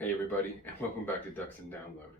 Hey everybody, and welcome back to Ducks and Download.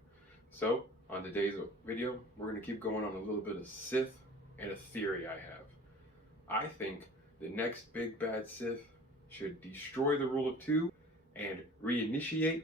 So, on today's video, we're going to keep going on a little bit of Sith and a theory I have. I think the next big bad Sith should destroy the rule of two and reinitiate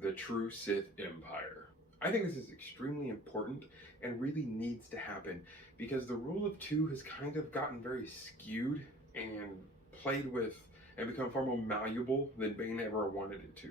the true Sith Empire. I think this is extremely important and really needs to happen because the rule of two has kind of gotten very skewed and played with and become far more malleable than Bane ever wanted it to.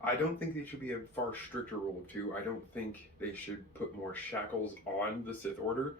I don't think they should be a far stricter rule of two. I don't think they should put more shackles on the Sith Order.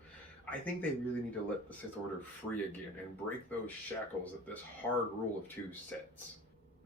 I think they really need to let the Sith Order free again and break those shackles that this hard rule of two sets.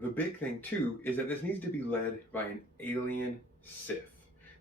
The big thing too is that this needs to be led by an alien Sith.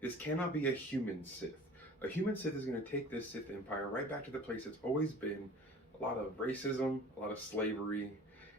This cannot be a human Sith. A human Sith is going to take this Sith Empire right back to the place it's always been. A lot of racism, a lot of slavery,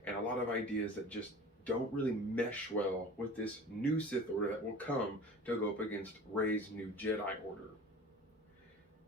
and a lot of ideas that just don't really mesh well with this new Sith Order that will come to go up against Rey's new Jedi Order.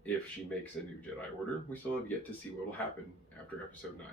If she makes a new Jedi Order, we still have yet to see what will happen after Episode 9.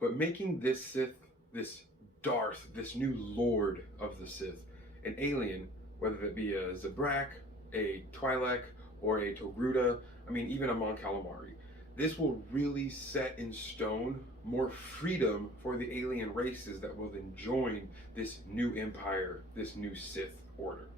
But making this Sith, this Darth, this new Lord of the Sith, an alien, whether it be a Zabrak, a Twi'lek, or a Toruta, even a Mon Calamari, this will really set in stone more freedom for the alien races that will then join this new empire, this new Sith Order.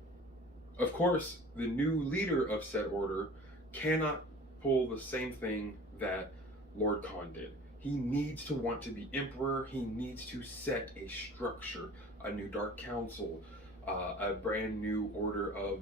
Of course, the new leader of said order cannot pull the same thing that Lord Khan did. He needs to want to be emperor. He needs to set a structure, a new Dark Council, a brand new order of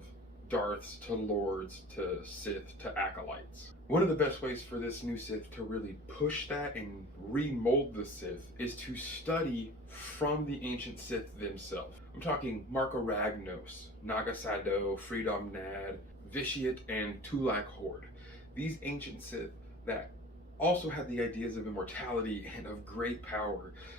Darths to Lords to Sith to Acolytes. One of the best ways for this new Sith to really push that and remold the Sith is to study from the ancient Sith themselves. I'm talking Marco Ragnos, Naga Sado, Freedom Nad, Vitiate, and Tulak Horde. These ancient Sith that also had the ideas of immortality and of great power,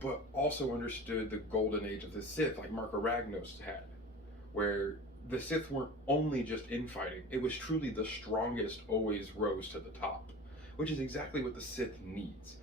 but also understood the golden age of the Sith like Marco Ragnos had, where the Sith weren't only just infighting, it was truly the strongest always rose to the top, which is exactly what the Sith needs.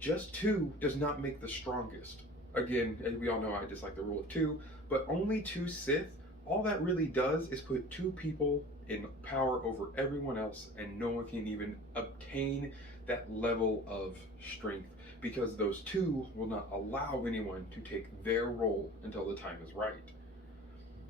Just two does not make the strongest. Again, as we all know, I dislike the rule of two, but only two Sith, all that really does is put two people in power over everyone else, and no one can even obtain that level of strength because those two will not allow anyone to take their role until the time is right.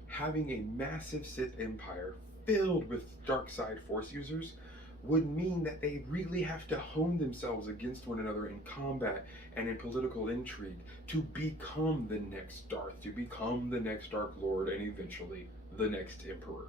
Having a massive Sith Empire filled with dark side Force users would mean that they really have to hone themselves against one another in combat and in political intrigue to become the next Darth, to become the next Dark Lord, and eventually the next Emperor.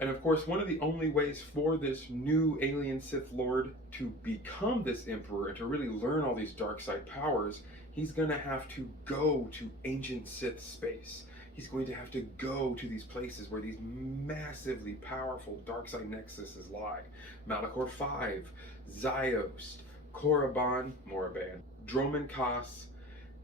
And of course, one of the only ways for this new alien Sith Lord to become this Emperor and to really learn all these dark side powers, he's going to have to go to ancient Sith space. He's going to have to go to these places where these massively powerful dark side nexuses lie. Malachor 5, Ziost, Korriban, Moraban, Droman Kas,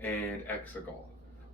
and Exegol.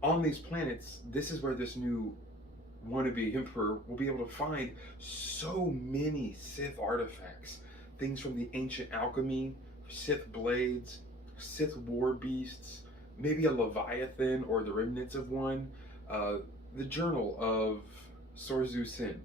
On these planets, this is where this new wannabe emperor will be able to find so many Sith artifacts. Things from the ancient alchemy, Sith blades, Sith war beasts, maybe a Leviathan or the remnants of one, the journal of Sorzu Sin.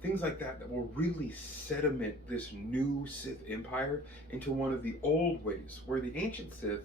Things like that will really sediment this new Sith Empire into one of the old ways where the ancient Sith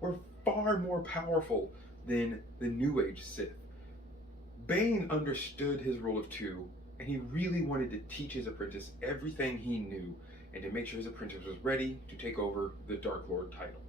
were far more powerful than the New Age Sith. Bane understood his rule of two, and he really wanted to teach his apprentice everything he knew and to make sure his apprentice was ready to take over the Dark Lord title.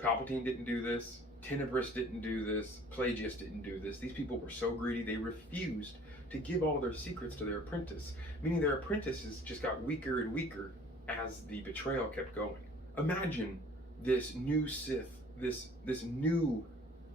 Palpatine didn't do this. Tenebris didn't do this, Pelagius didn't do this. These people were so greedy they refused to give all of their secrets to their apprentice, meaning their apprentices just got weaker and weaker as the betrayal kept going. Imagine this new Sith, this new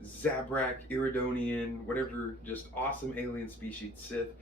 Zabrak, Iridonian, whatever, just awesome alien species Sith,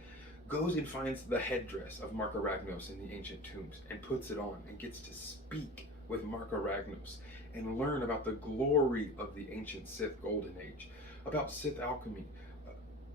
goes and finds the headdress of Marco Ragnos in the ancient tombs and puts it on and gets to speak with Marco Ragnos and learn about the glory of the ancient Sith Golden Age, about Sith alchemy,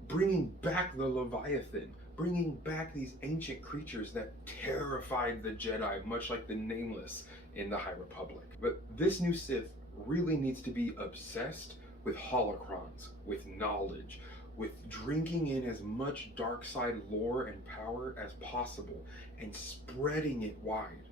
bringing back the Leviathan, bringing back these ancient creatures that terrified the Jedi, much like the Nameless in the High Republic. But this new Sith really needs to be obsessed with holocrons, with knowledge, with drinking in as much dark side lore and power as possible and spreading it wide.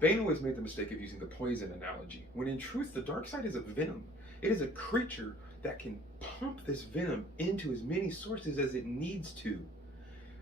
Bane always made the mistake of using the poison analogy, when in truth the dark side is a venom. It is a creature that can pump this venom into as many sources as it needs to,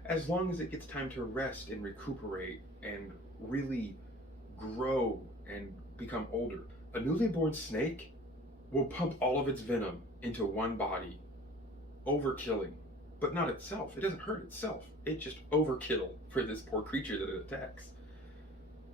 as long as it gets time to rest and recuperate and really grow and become older. A newly born snake will pump all of its venom into one body, overkilling, but not itself. It doesn't hurt itself. It just overkill for this poor creature that it attacks.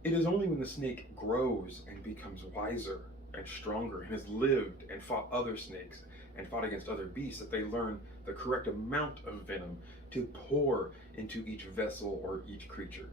It is only when the snake grows and becomes wiser and stronger and has lived and fought other snakes and fought against other beasts that they learn the correct amount of venom to pour into each vessel or each creature.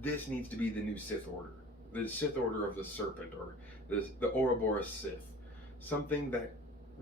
This needs to be the new Sith Order, the Sith Order of the Serpent, or the Ouroboros Sith. Something that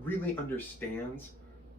really understands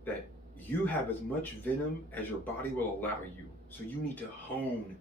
that you have as much venom as your body will allow you. So you need to hone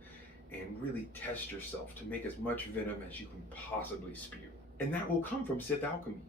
and really test yourself to make as much venom as you can possibly spew. And that will come from Sith alchemy.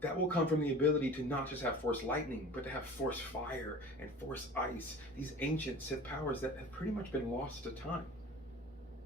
That will come from the ability to not just have force lightning, but to have force fire and force ice. These ancient Sith powers that have pretty much been lost to time.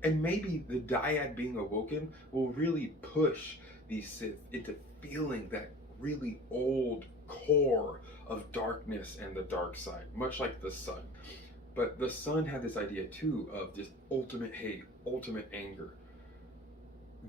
And maybe the dyad being awoken will really push these Sith into feeling that really old core of darkness and the dark side, much like the sun. But the sun had this idea too of just ultimate hate, ultimate anger.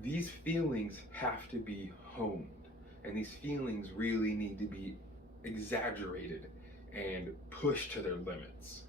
These feelings have to be honed, and these feelings really need to be exaggerated and pushed to their limits.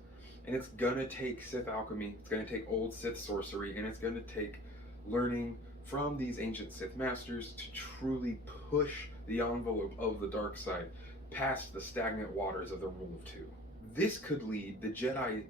And it's gonna take Sith alchemy, it's gonna take old Sith sorcery, and it's gonna take learning from these ancient Sith masters to truly push the envelope of the dark side past the stagnant waters of the Rule of Two. This could lead the Jedi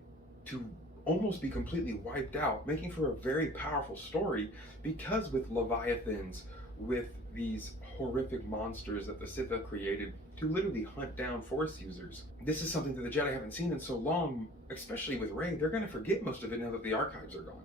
to almost be completely wiped out, making for a very powerful story, because with Leviathans, with these horrific monsters that the Sith have created to literally hunt down Force users. This is something that the Jedi haven't seen in so long, especially with Rey. They're going to forget most of it now that the archives are gone.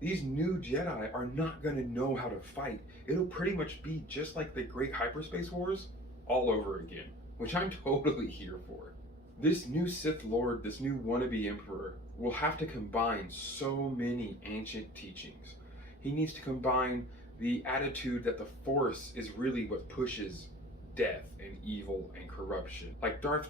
These new Jedi are not going to know how to fight. It'll pretty much be just like the Great Hyperspace Wars all over again, which I'm totally here for. This new Sith Lord, this new wannabe Emperor, will have to combine so many ancient teachings. He needs to combine the attitude that the Force is really what pushes death and evil and corruption. Like Darth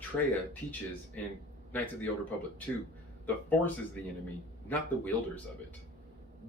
Treya teaches in Knights of the Old Republic 2, the Force is the enemy, not the wielders of it.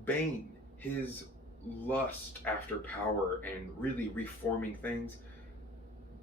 Bane, his lust after power and really reforming things,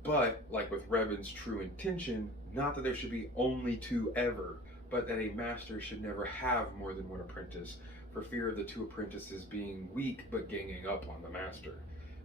but like with Revan's true intention, not that there should be only two ever, but that a master should never have more than one apprentice, for fear of the two apprentices being weak but ganging up on the master.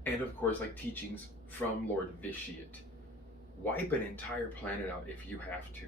And of course, like teachings from Lord Vitiate. Wipe an entire planet out if you have to.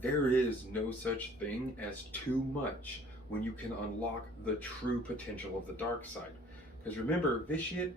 There is no such thing as too much when you can unlock the true potential of the dark side. Because remember, Vitiate,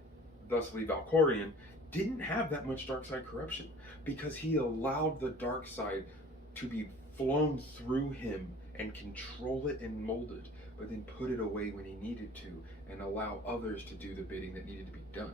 thusly Valkorion, didn't have that much dark side corruption, because he allowed the dark side to be flown through him and control it and mold it, but then put it away when he needed to and allow others to do the bidding that needed to be done.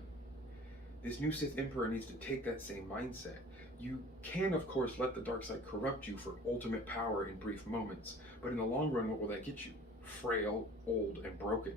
This new Sith Emperor needs to take that same mindset. You can, of course, let the dark side corrupt you for ultimate power in brief moments, but in the long run, what will that get you? Frail, old, and broken.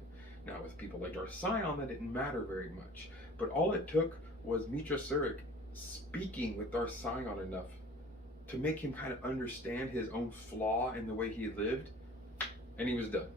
Now, with people like Darth Sion, that didn't matter very much, but all it took was Mitra Surik speaking with Darth Sion enough to make him kind of understand his own flaw in the way he lived, and he was done.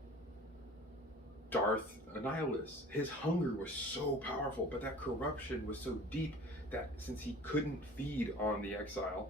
Darth Annihilus, his hunger was so powerful, but that corruption was so deep that since he couldn't feed on the exile,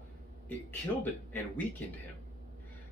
it killed him and weakened him.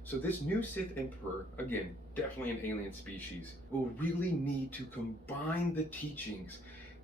So this new Sith Emperor, again, definitely an alien species, will really need to combine the teachings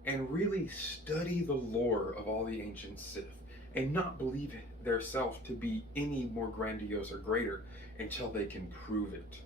and really study the lore of all the ancient Sith, and not believe their self to be any more grandiose or greater until they can prove it.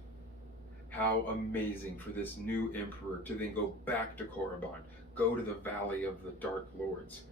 How amazing for this new emperor to then go back to Korriban, go to the Valley of the Dark Lords,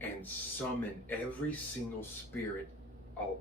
and summon every single spirit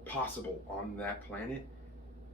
possible on that planet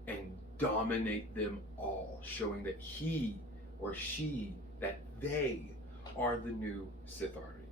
and dominate them all, showing that he or she, that they are the new Sith Army.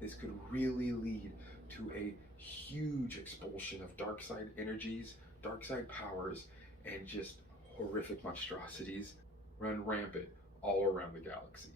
This could really lead to a huge expulsion of dark side energies, dark side powers, and just horrific monstrosities run rampant all around the galaxy.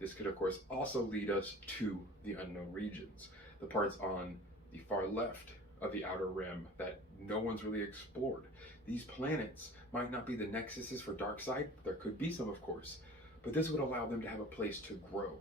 This could, of course, also lead us to the unknown regions, the parts on the far left of the outer rim that no one's really explored. These planets might not be the nexuses for Darkseid, there could be some, of course, but this would allow them to have a place to grow.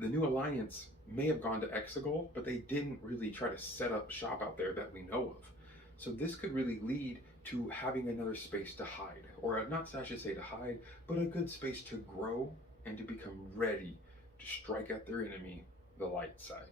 The New Alliance may have gone to Exegol, but they didn't really try to set up shop out there that we know of. So this could really lead to having another space to hide, or not I should say to hide, but a good space to grow and to become ready to strike at their enemy, the light side.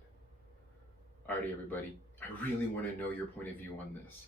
Alrighty, everybody, I really want to know your point of view on this.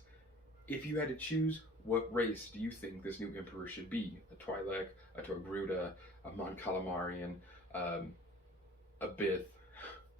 If you had to choose, what race do you think this new emperor should be? A Twi'lek, a Togruta, a Mon Calamarian, a Bith,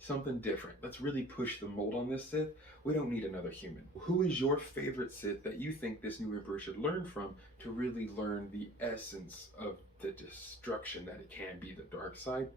something different. Let's really push the mold on this Sith. We don't need another human. Who is your favorite Sith that you think this new emperor should learn from to really learn the essence of the destruction that it can be, the dark side?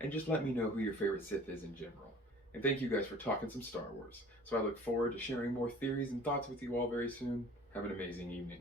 And just let me know who your favorite Sith is in general. And thank you guys for talking some Star Wars. So I look forward to sharing more theories and thoughts with you all very soon. Have an amazing evening.